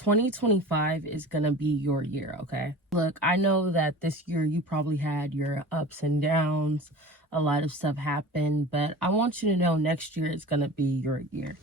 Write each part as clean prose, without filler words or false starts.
2025 is going to be your year, okay? Look, I know that this year you probably had your ups and downs. A lot of stuff happened, but I want you to know next year is going to be your year.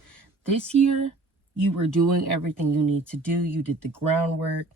This year, you were doing everything you need to do. You did the groundwork.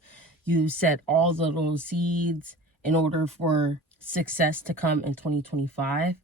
You set all the little seeds in order for success to come in 2025.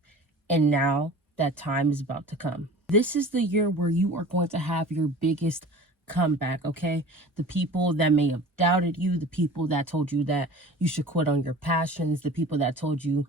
And now that time is about to come. This is the year where you are going to have your biggest comeback, okay? The people that may have doubted you, the people that told you that you should quit on your passions, the people that told you,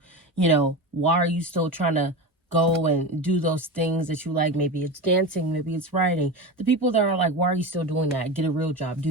why are you still trying to go and do those things that you like? Maybe it's dancing, maybe it's writing. The people that are like, why are you still doing that? Get a real job.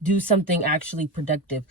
Do something actually productive.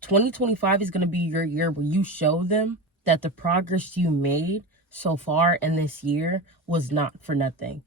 2025 is going to be your year where you show them that the progress you made so far in this year was not for nothing.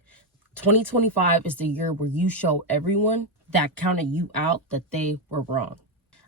2025 is the year where you show everyone that counted you out that they were wrong.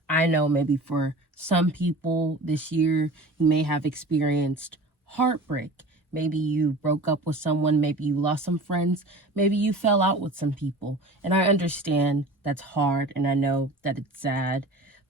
I know maybe for some people this year, you may have experienced heartbreak. Maybe you broke up with someone. Maybe you lost some friends. Maybe you fell out with some people. And I understand that's hard and I know that it's sad.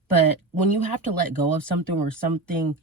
But when you have to let go of something or something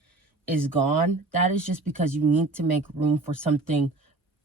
is gone, that is just because you need to make room for something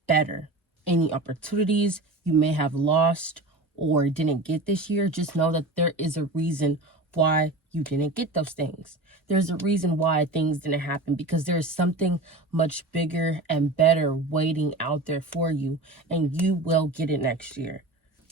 better. Any opportunities you may have lost or didn't get this year, just know that there is a reason why you didn't get those things. There's a reason why things didn't happen, because there is something much bigger and better waiting out there for you, and you will get it next year.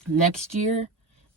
Next year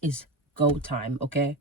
is go time, okay?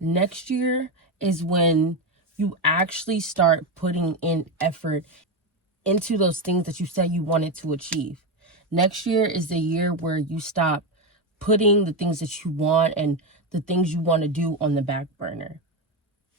Next year is when you actually start putting in effort into those things that you said you wanted to achieve. Next year is the year where you stop putting the things that you want and the things you want to do on the back burner.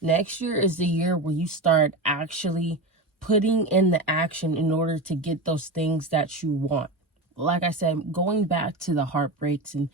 Next year is the year where you start actually putting in the action in order to get those things that you want. Like I said, going back to the heartbreaks and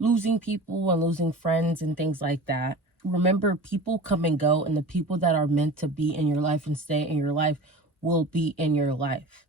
losing people and losing friends and things like that. Remember, people come and go, and the people that are meant to be in your life and stay in your life will be in your life.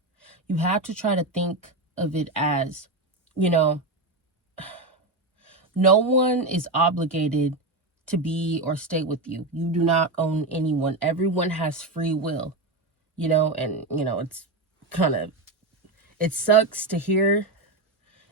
You have to try to think of it as, no one is obligated to be or stay with you. You do not own anyone. Everyone has free will, and, it sucks to hear.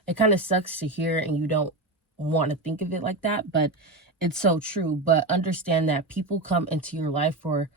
It kind of sucks to hear, and you don't want to think of it like that, but it's so true. But understand that people come into your life for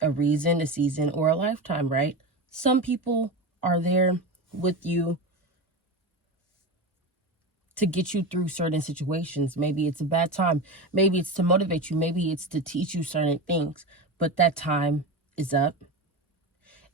a reason, a season, or a lifetime, right? Some people are there with you to get you through certain situations. Maybe it's a bad time. Maybe it's to motivate you. Maybe it's to teach you certain things. But that time is up.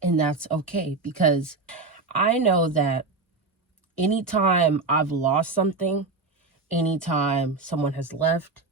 And that's okay, because I know that anytime I've lost something, anytime someone has left,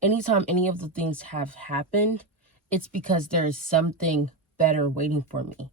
anytime any of the things have happened, it's because there is something better waiting for me.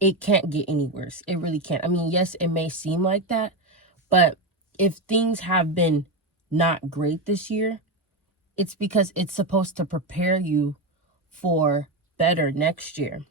It can't get any worse. It really can't. I mean, yes, it may seem like that, but if things have been not great this year, it's because it's supposed to prepare you for better next year.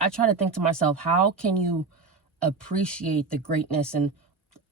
I try to think to myself, how can you appreciate the greatness and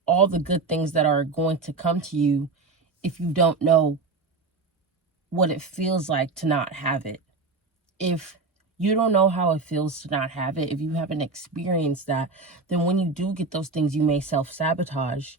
all the good things that are going to come to you if you don't know what it feels like to not have it? If you don't know how it feels to not have it, if you haven't experienced that, then when you do get those things, you may self-sabotage,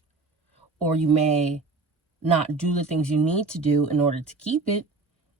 or you may not do the things you need to do in order to keep it,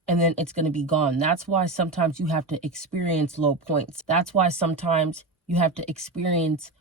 and then it's going to be gone. That's why sometimes you have to experience low points. That's why sometimes you have to experience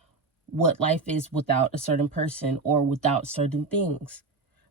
what life is without a certain person or without certain things.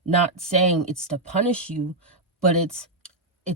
Not saying it's to punish you, but it's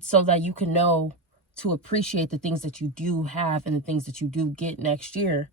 so that you can know to appreciate the things that you do have and the things that you do get next year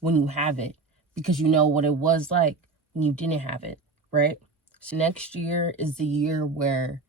when you have it, because you know what it was like when you didn't have it, right? So next year is the year where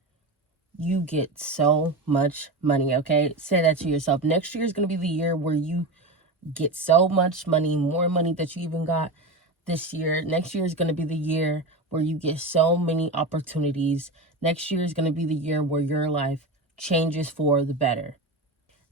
you get so much money, okay? Say that to yourself. Next year is going to be the year where you get so much money, more money that you even got this year. Next year is going to be the year where you get so many opportunities. Next year is going to be the year where your life changes for the better.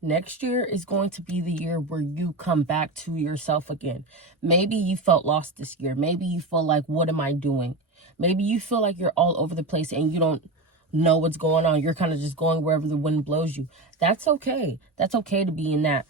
Next year is going to be the year where you come back to yourself again. Maybe you felt lost this year. Maybe you feel like, what am I doing? Maybe you feel like you're all over the place and you don't know what's going on. You're kind of just going wherever the wind blows you. That's okay. That's okay to be in that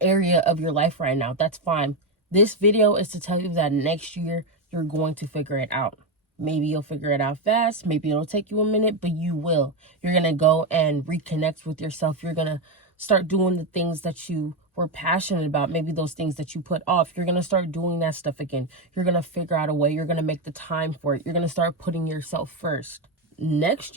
area of your life right now. That's fine. This video is to tell you that next year you're going to figure it out. Maybe you'll figure it out fast. Maybe it'll take you a minute, but you will. You're going to go and reconnect with yourself. You're going to start doing the things that you were passionate about. Maybe those things that you put off. You're going to start doing that stuff again. You're going to figure out a way. You're going to make the time for it. You're going to start putting yourself first. Next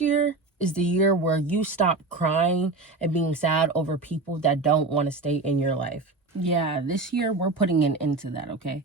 year is the year where you stop crying and being sad over people that don't want to stay in your life. Yeah, this year we're putting an end to that, okay?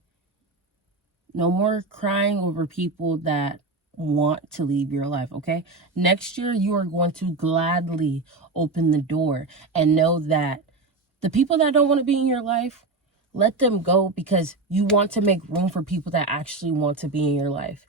No more crying over people that want to leave your life, okay? Next year, you are going to gladly open the door and know that the people that don't want to be in your life, let them go, because you want to make room for people that actually want to be in your life.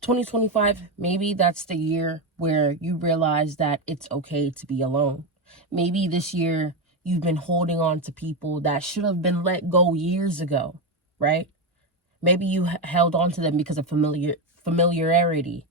2025, maybe that's the year where you realize that it's okay to be alone. Maybe this year you've been holding on to people that should have been let go years ago, right? Maybe you held on to them because of familiarity.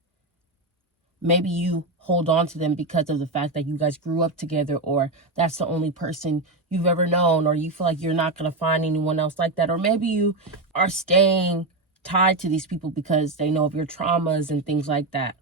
Maybe you hold on to them because of the fact that you guys grew up together, or that's the only person you've ever known, or you feel like you're not going to find anyone else like that. Or maybe you are staying tied to these people because they know of your traumas and things like that.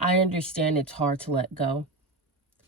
I understand it's hard to let go.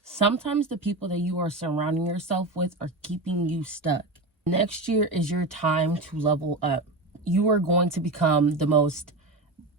Sometimes the people that you are surrounding yourself with are keeping you stuck. Next year is your time to level up. You are going to become the most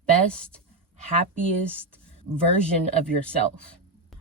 best, happiest version of yourself.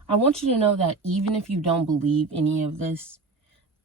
I want you to know that even if you don't believe any of this,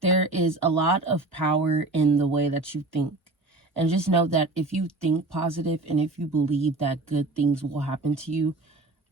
there is a lot of power in the way that you think. And just know that if you think positive and if you believe that good things will happen to you,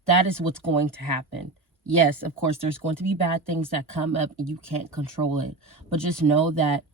that is what's going to happen. Yes, of course, there's going to be bad things that come up and you can't control it. But just know that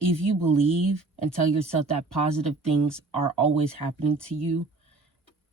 if you believe and tell yourself that positive things are always happening to you,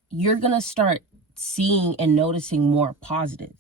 you're going to start seeing and noticing more positive.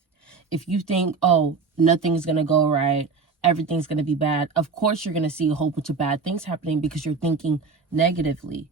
If you think, oh, nothing's going to go right, everything's going to be bad, of course you're going to see a whole bunch of bad things happening because you're thinking negatively.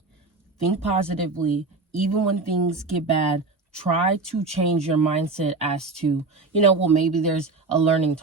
Think positively. Even when things get bad, try to change your mindset as to, well, maybe there's a learning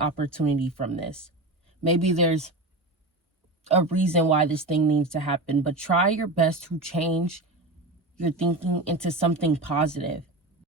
opportunity from this. Maybe there's a reason why this thing needs to happen, but try your best to change your thinking into something positive.